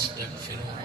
ونستغفره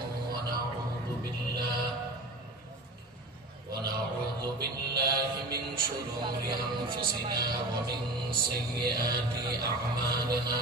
ونعوذ بالله من شرور أنفسنا ومن سيئات أعمالنا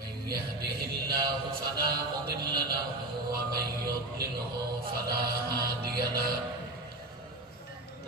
من يهده الله فلا مضل له ومن يضلله فلا هادي له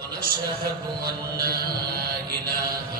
ونشهد أن لا إله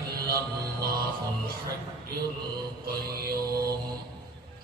إلا الله الحي القيوم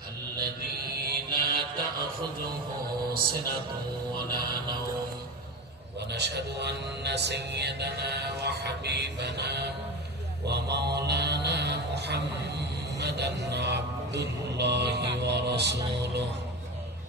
الذي لا تأخذه سنة ولا نوم ونشهد أن سيدنا وحبيبنا ومولانا محمدا عبد الله ورسوله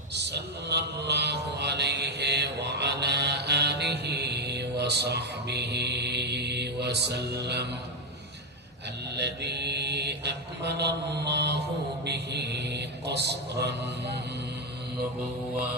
صلى الله عليه وعلى آله وصحبه وسلم الذي أكمل الله به قصر النبوة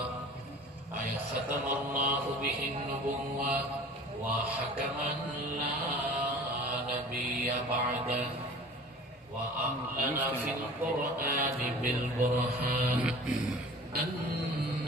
أي ختم الله به النبوة وحكما لا نبي بعده وأعلن في القرآن بالبرهان أن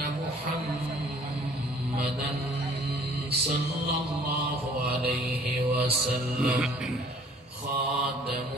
محمدا صلى الله عليه وسلم خاتم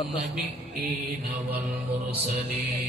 النبيين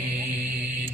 والمرسلين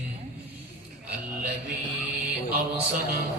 الذي أرسله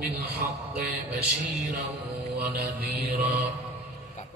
بالحق بشيرا ونذيرا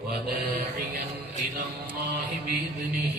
وداعيا إلى الله بإذنه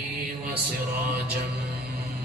وسراجا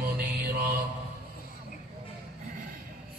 منيرا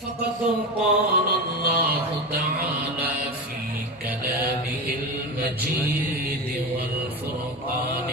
فقد قال الله تعالى في كلامه المجيد والفرقان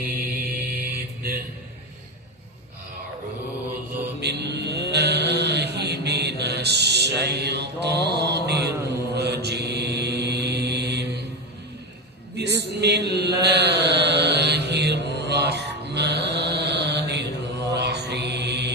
الحميد أعوذ بالله من الشيطان الرجيم بسم الله الرحمن الرحيم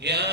يا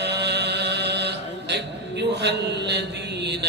أيها الذين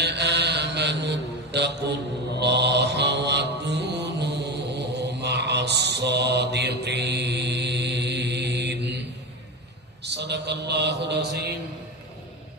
آمنوا اتقوا الله وكونوا مع الصادقين صدق الله العظيم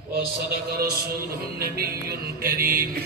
وصدق رسوله النبي الكريم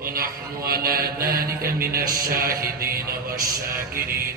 ونحن على ذلك من الشاهدين والشاكرين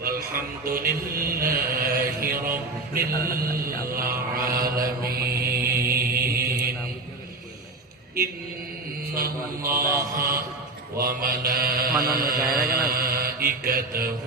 والحمد لله رب العالمين إن الله وملائكته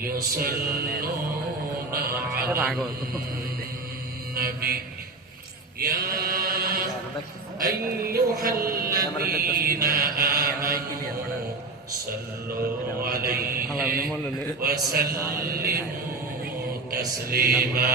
يصلون على النبي يا أيها الذين آمنوا صلوا عليه وسلموا تسليما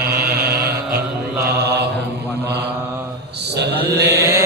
اللهم صل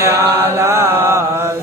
على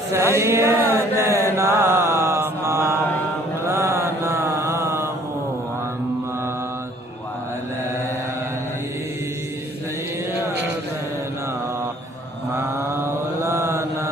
سيدنا مولانا محمد وعلى آل سيدنا مولانا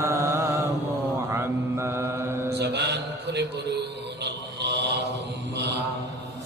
محمد زبان খুলে বলুন اللهم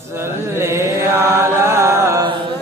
صل على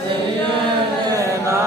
سيدنا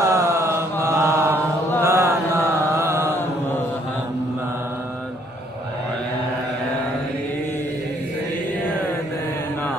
مولانا محمد وعلى آل سيدنا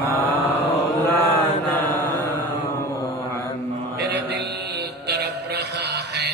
مولانا محمد मेरा दिल तड़प रहा है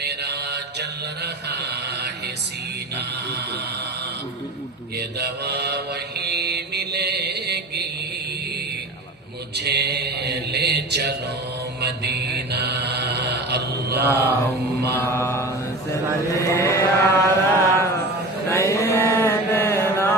मेरा जल रहा है सीना ये दवा वही मिलेगी मुझे ले चलो मदीना अल्लाहुम्मा सल्ली अला सय्यिदना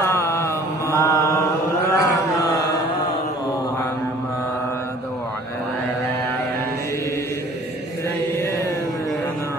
मौलाना मुहम्मद व अला आलि सय्यिदना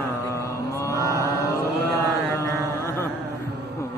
मौलाना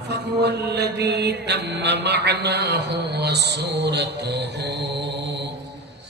فهو الذي تم معناه وصورته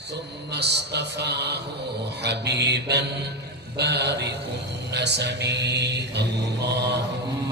ثم اصطفاه حبيبا بارئ النسم اللهم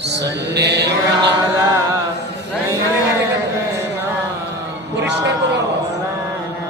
صل على سيدنا مولانا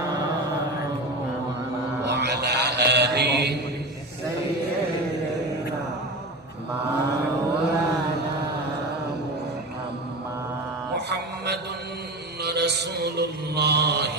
الله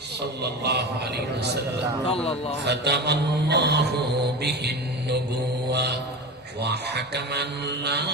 صلى الله عليه وسلم ختم الله به النبوة وحكما لا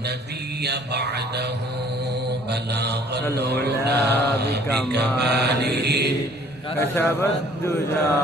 نبي بعده بلاغ العلا بكماله كشف الدجى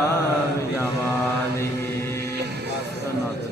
بجماله حسنت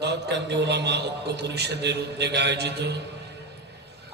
দাউদকান্দি উলামা ঐক্য পরিষদের উদ্যোগে আয়োজিত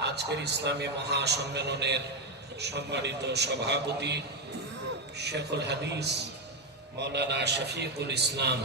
আজকের ইসলামী মহাসম্মেলনের সম্মানিত সভাপতি শেখুল হাদিস মাওলানা শফিকুল ইসলাম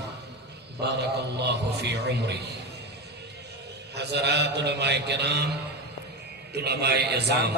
বারাকাল্লাহু ফি উমরিহি, হাজারাত উলামায়ে কেরাম, উলামায়ে এজাম,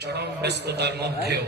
চরম ব্যস্ততার মধ্যেও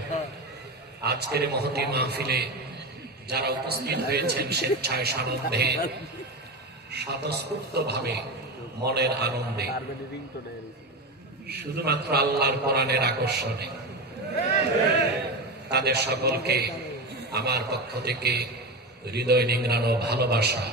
আজকের মহতী মাহফিলে যারা উপস্থিত হয়েছেন স্বেচ্ছায় সানন্দে স্বতঃস্ফূর্তভাবে মনের আনন্দে শুধুমাত্র আল্লাহর কোরআনের আকর্ষণে তাদের সকলকে আমার পক্ষ থেকে হৃদয় নিংড়ানো ভালোবাসা,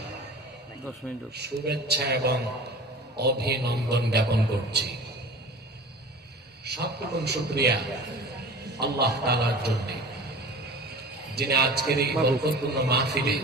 শুভেচ্ছা এবং অভিনন্দন জ্ঞাপন করছি। সবরকম শুকরিয়া আল্লাহ তাআলার জন্য, যিনি আজকের এই বরকতপূর্ণ মাহফিলে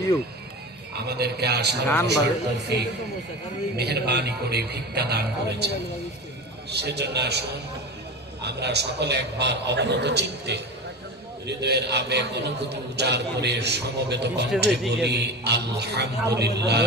আমাদেরকে আসার তৌফিক মেহেরবানি করে ভিক্ষা দান করেছেন। সেজন্য আসুন আমরা সকলে একবার অবনত চিত্তে হৃদয়ের আবেগ অনুভূতি উজাড় করে সমবেত কণ্ঠে বলি আলহামদুলিল্লাহ।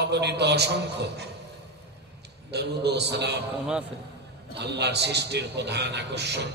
অগণিত অসংখ্য দরুদ ও সালাম আল্লাহর সৃষ্টির প্রধান আকর্ষণ,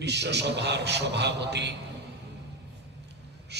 বিশ্বসভার সভাপতি,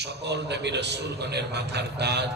সকল নবী রাসূলগণের মাথার তাজ,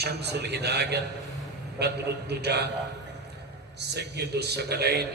শামসুল হিদায়াত, বদরুদ্দুজা, সাইয়্যিদুস সাকালাইন,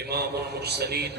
ইমামুল মুরসালিন,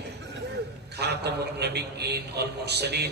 খাতামুন নবিয়্যিন ওয়াল মুরসালিন,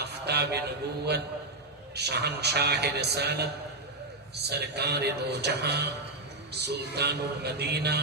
আফতাবে নবুওয়াত, শাহনশাহে রিসালাত, সরকারে দো জাহাঁ, সুলতানুল মদিনা,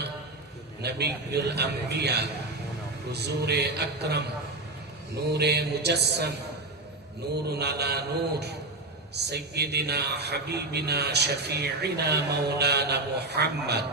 নবিয়ুল আম্বিয়া, হুজুর আকরম, নূরে মুজাসসাম, নূরুন আলা নূর, সাইয়্যিদিনা হাবিবিনা শফিঈনা মাওলানা মুহাম্মদ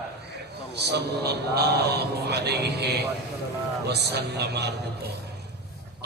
সাল্লাল্লাহু আলাইহি ওয়াসাল্লামের উপর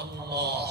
আল্লাহ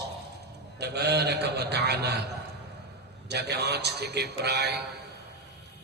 তাবারাকা ওয়া তাআলা যাকে আজ থেকে প্রায়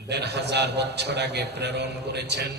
১৫০০০ বছর আগে প্রেরণ করেছেন